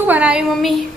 શું બનાવ્યું મમ્મી?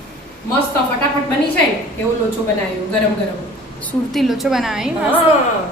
મસ્ત ફટાફટ બની જાય ને એવો લોચો બનાવ્યો ગરમ ગરમ. સુરતી લોચો બનાવી. હા,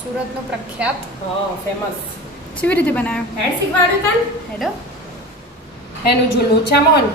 સુરતનો પ્રખ્યાત. હા, ફેમસ. કેવી રીતે બનાવ્યો? એડ શીખવાડ્યું તને. હેડો. એનું જો લોચામાં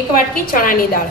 એક વાટકી ચણાની દાળ,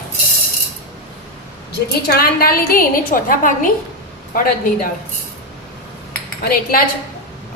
જેટલી ચણાની દાળ લીધી એને ચોથા ભાગની અડદની દાળ, અને એટલા જ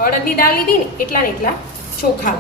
અડદની દાળ લીધી ને એટલા ચોખા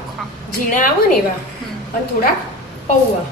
ઝીણા આવે ને એવા, અને થોડાક પૌવા.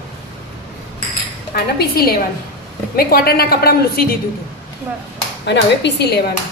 આને પીસી લેવાનું. મેં કોટનના કપડામાં લૂસી દીધું હતું, અને હવે પીસી લેવાનું.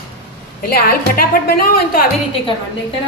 એટલે હાલ ફટાફટ બનાવો ને તો આવી રીતે કરવાનું. નહીંતર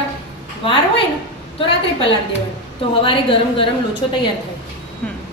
વાર હોય ને તો રાત્રે પલાળ દેવાનું, તો સવારે ગરમ ગરમ લોચો તૈયાર થાય.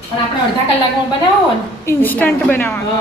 પણ આપણે અડધા કલાકમાં બનાવો ને ઇન્સ્ટન્ટ બનાવવાનો.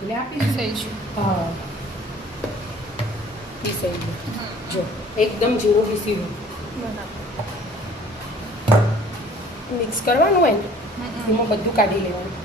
એટલે આ પીસાઈ છે. હા, પીસાઈ ગયું. જો એકદમ ઝીણું પીસી ગયું. મિક્સ કરવાનું હોય ને એમાં બધું કાઢી લેવાનું.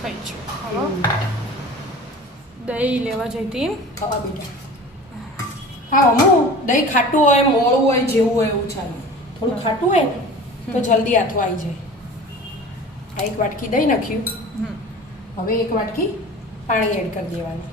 થઈ ગયું. દહીં લેવા જઈતી. હા બેટા. હા અમુક દહીં ખાટું હોય, મોળું હોય, જેવું હોય એવું ચાલે. થોડું ખાટું હોય ને તો જલ્દી હાથો આવી જાય. આ એક વાટકી દહીં નાખ્યું. હવે એક વાટકી પાણી એડ કરી દેવાનું.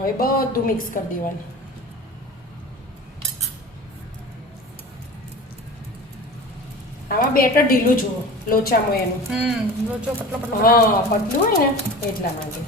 હવે બધું મિક્સ કરી દેવાનું. આમાં બેટર ઢીલું જુઓ લોચામાં એનું. લોચો પતલો હા, પતલું હોય ને એટલા માટે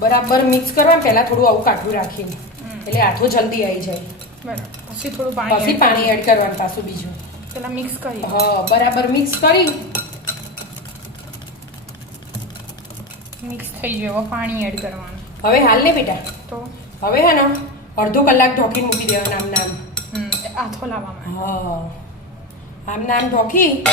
બરાબર મિક્સ કરવા. પહેલા થોડું આવું કાઢું રાખીને, એટલે હાથો જલ્દી આવી જાય. બરાબર. પછી થોડું પાણી એડ કરવાનું પાછું બીજું. પેલા મિક્સ કરી. હા, બરાબર મિક્સ કરી. મિક્સ થઈ ગયું. હવે પાણી એડ કરવાનું. હવે હાલ ને બેટા. તો હવે હે ને અડધો કલાક ઢોકીને મૂકી દેવાનું. આમ આથો લાવવામાં. હા, આમ ઢોકી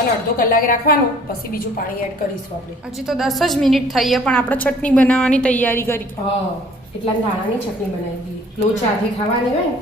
અને અડધો કલાક રાખવાનું. પછી બીજું પાણી એડ કરીશું આપણે. હજી તો 10 જ મિનિટ થઈ પણ આપણે ચટણી બનાવવાની તૈયારી કરી. હા, એટલા ધાણાની ચટણી બનાવી દીધી. લોચા હાથે ખાવાની હોય ને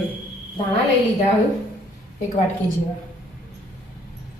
એ ધાણા લઈ લીધા હોય એક વાટકી જેવા.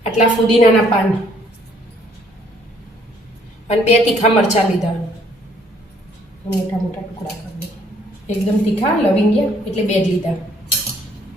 આટલા ફુદીનાના પાન અને 2 તીખા મરચાં લીધા. મોટા મોટા ટુકડા કરી દે. એકદમ તીખા લવિંગિયા એટલે 2 જ લીધા.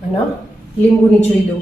અને લીંબુ નીચોઈ દો.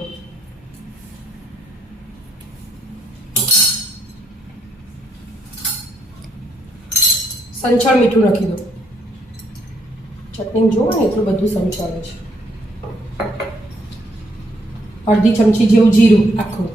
સંચળ મીઠું નાખી દો. ચટણી જોવો ને એટલું બધું સંચળ છે. અડધી ચમચી જેવું જીરું આખું,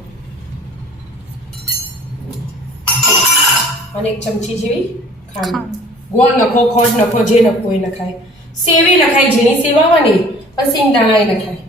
અને 1 ચમચી જેવી ખાંડ. ગોળ નખો, ખોડ નખો, જે નખો એ નખાય. સેવે નખાય, ઝીણી સેવ આવવાની. પણ સિંગદાણા એ નખાય.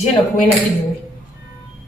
જે નખવું એ નાખી દેવાય.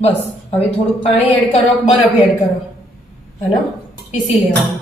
બસ હવે થોડુંક પાણી એડ કરો, બરફ એડ કરો અને પીસી લેવાનું.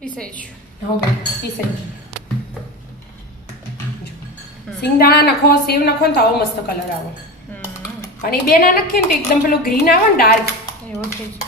પીસાઈ ગયું. સિંગદાણા નખો, સેવ નખો ને તો આવો મસ્ત કલર આવે. અને એ 2 ના નાખીએ ને તો એકદમ પેલો ગ્રીન આવે ને ડાર્ક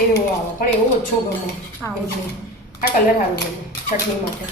એવો આવે. પણ એવો ઓછો ગમે. આ કલર સારું ગમે ચટણી માટે.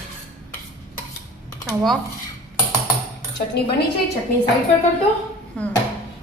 ચટણી બની છે. ચટણી સાઈડ પર કરતો.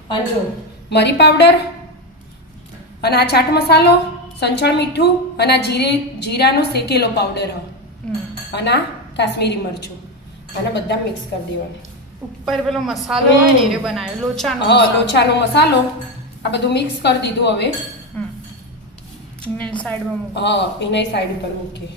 અને જો મરી પાવડર, અને આ ચાટ મસાલો, સંચળ મીઠું, અને આ જીરાનો શેકેલો પાવડર, અને આ કાશ્મીરી મરચું, અને બધા મિક્સ કરી દેવાનું. ઉપર પેલો મસાલો હોય ને એ બનાવ્યો લોચાનો. હા, લોચાનો મસાલો. આ બધું મિક્સ કરી દીધું. હવે એને સાઈડમાં મૂકો. હા, એને સાઈડ ઉપર મૂકીએ.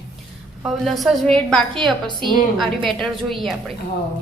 હવે 10 જ મિનિટ બાકી છે. પછી આરી બેટર જોઈએ આપણે. હા,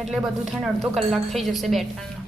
એટલે બધું થઈને અડધો કલાક થઈ જશે બેટરનો.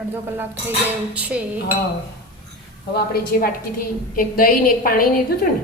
અડધો કલાક થઈ ગયો છે. હા, હવે આપણે જે વાટકીથી એક દહીં ને એક પાણી લીધું હતું ને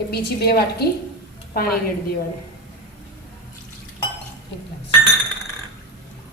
એ બીજી 2 વાટકી પાણી રેડી દેવાનું.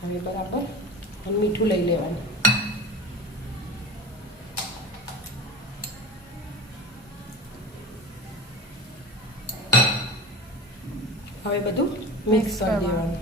હવે બરાબર મીઠું લઈ લેવાનું. હવે બધું મિક્સ કરી દેવાનું.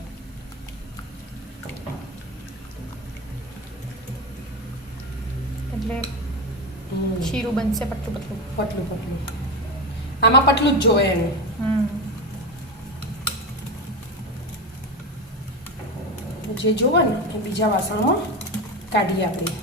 એટલે શીરું બનશે પતલું. આમાં પતલું જ જોવે એનું. જે જોવે ને એ બીજા વાસણમાં કાઢી આપણે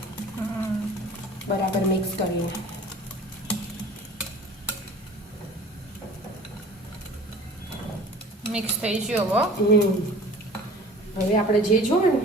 બરાબર મિક્સ કરીને. મિક્સ થઈ ગયો હવે હવે આપણે જે જોઈએ ને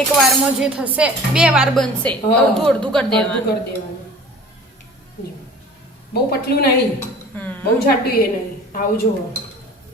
એક વારમાં જે થશે 2 વાર બનશે અડધું અડધું કરી દેવાનું જો. બહુ પતલું નહીં બહુ જાડું એ નહીં આવું જોવો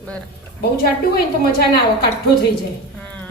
બરાબર બહુ જાડું હોય ને તો મજા ના આવે કાઠો થઈ જાય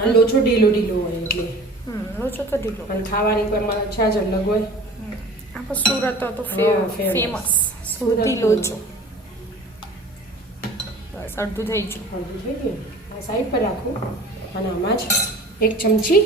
અને લોચો ઢીલો ઢીલો હોય એટલે લોચો તો ઢીલો અને ખાવાની પણ મજા જ અલગ હોય આપણે સુરત તો famous. ફેમસ સુરતી લોચો બસ અડધું થઈ ગયું હળવું થઈ ગયું આ સાઈડ પર રાખું અને આમાં જ 1 ચમચી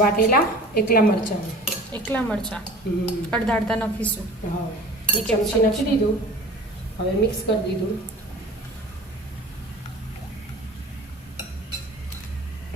વાટેલા એકલા મરચાં એકલા મરચા અડધા અડધા નાખીશું હા 1 ચમચી નાખી દીધું હવે મિક્સ કરી દીધું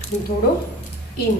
અને થોડો ઈન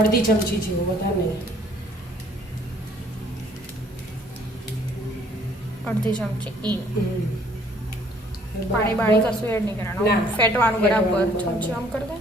અડધી ચમચી જેવો વધારે નહીં અડધી ચમચી ઈન હવે પાણી બરાબર- બાણી કશું એડ નહીં કરવાનું ના. ફેટવાનું બરાબર ફેટવાનું બરાબર. ચમચી આમ કરી દે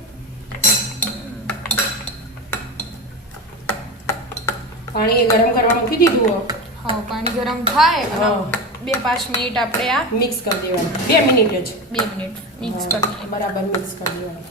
પાણી એ ગરમ કરવા મૂકી દીધું હો. હા પાણી ગરમ થાય અને હા. 2-5 મિનિટ આપણે આ મિક્સ કરી દેવાનું 2 મિનિટ જ 2 મિનિટ મિક્સ હા, કરી બરાબર મિક્સ કરી દેવાનું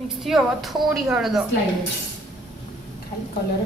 મિક્સ થયો હવે થોડી હળદર સ્લાઈડ ખાલી કલર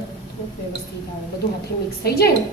વ્યવસ્થિત આવે બધું હાથે મિક્સ થઈ જાય ને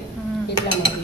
એટલા માટે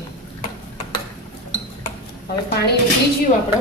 હવે પાણી ઉકળી ગયું આપણો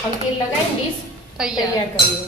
હવે તેલ લગાવીને ડીશ તૈયાર તૈયાર કરીએ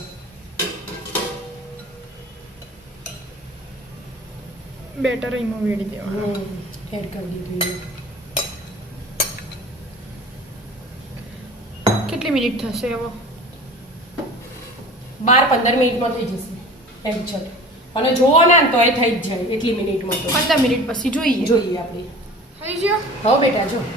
બેટર એમાં વેડી દેવાનું એડ કરી દીધું કેટલી મિનિટ થશે હવે 12-15 મિનિટમાં થઈ જશે એક્ઝેક્ટ અને જોવો ને તો એ થઈ જ જાય એટલી મિનિટમાં તો 15 મિનિટ પછી જોઈએ જોઈએ આપણે થઈ ગયો હવે બેટા જો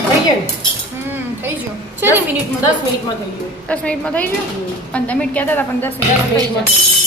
થઈ ગયું થઈ ગયો કેટલી મિનિટમાં 10 મિનિટમાં થઈ ગયું 10 મિનિટમાં થઈ ગયું 15 મિનિટ કહેતા હતા પણ 10 10 મિનિટમાં થઈ મિનિટમાં ગયું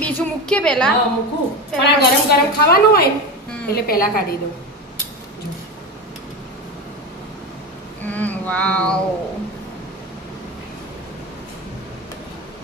બીજું મૂકીએ પહેલા હા મૂકું પણ આ ગરમ ગરમ ખાવાનું હોય ને એટલે પહેલા કાઢી દો વાવ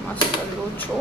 મસ્ત લોચો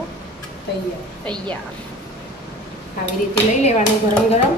તૈયાર તૈયાર આવી રીતે લઈ લેવાનું ગરમ ગરમ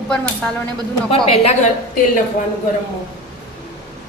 ઉપર મસાલો ને બધું ઉપર નાખો પહેલા તેલ નાખવાનું ગરમમાં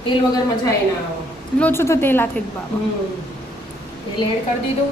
તેલ વગર મજા આવી ના આવે લોચો તો તેલ હાથે જ બાબા તેલ એડ કરી દીધું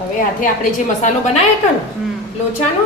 હવે આથી આપણે જે મસાલો બનાવ્યો હતો ને લોચાનો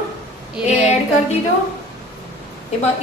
એ એડ કરી દીધો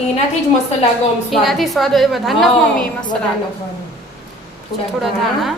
એનાથી જ મસ્ત લાગે આમ સ્વાદ. એનાથી સ્વાદ હોય વધારે નાખો મમ્મી વધારે મસાલો નાખવાનું. થોડા ધાણા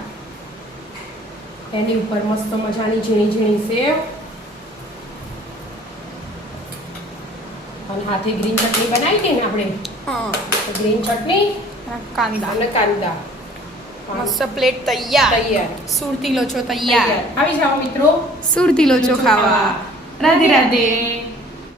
એની ઉપર મસ્ત મજાની ઝીણી ઝીણી સેવ અને હાથે ગ્રીન ચટણી બનાવી હતી ને આપણે ગ્રીન ચટણી કાંદા અને કાંદા મસ્ત પ્લેટ તૈયાર તૈયાર સુરતી લોચો તૈયાર આવી જાઓ મિત્રો સુરતી લોચો ખાવા રાધે રાધે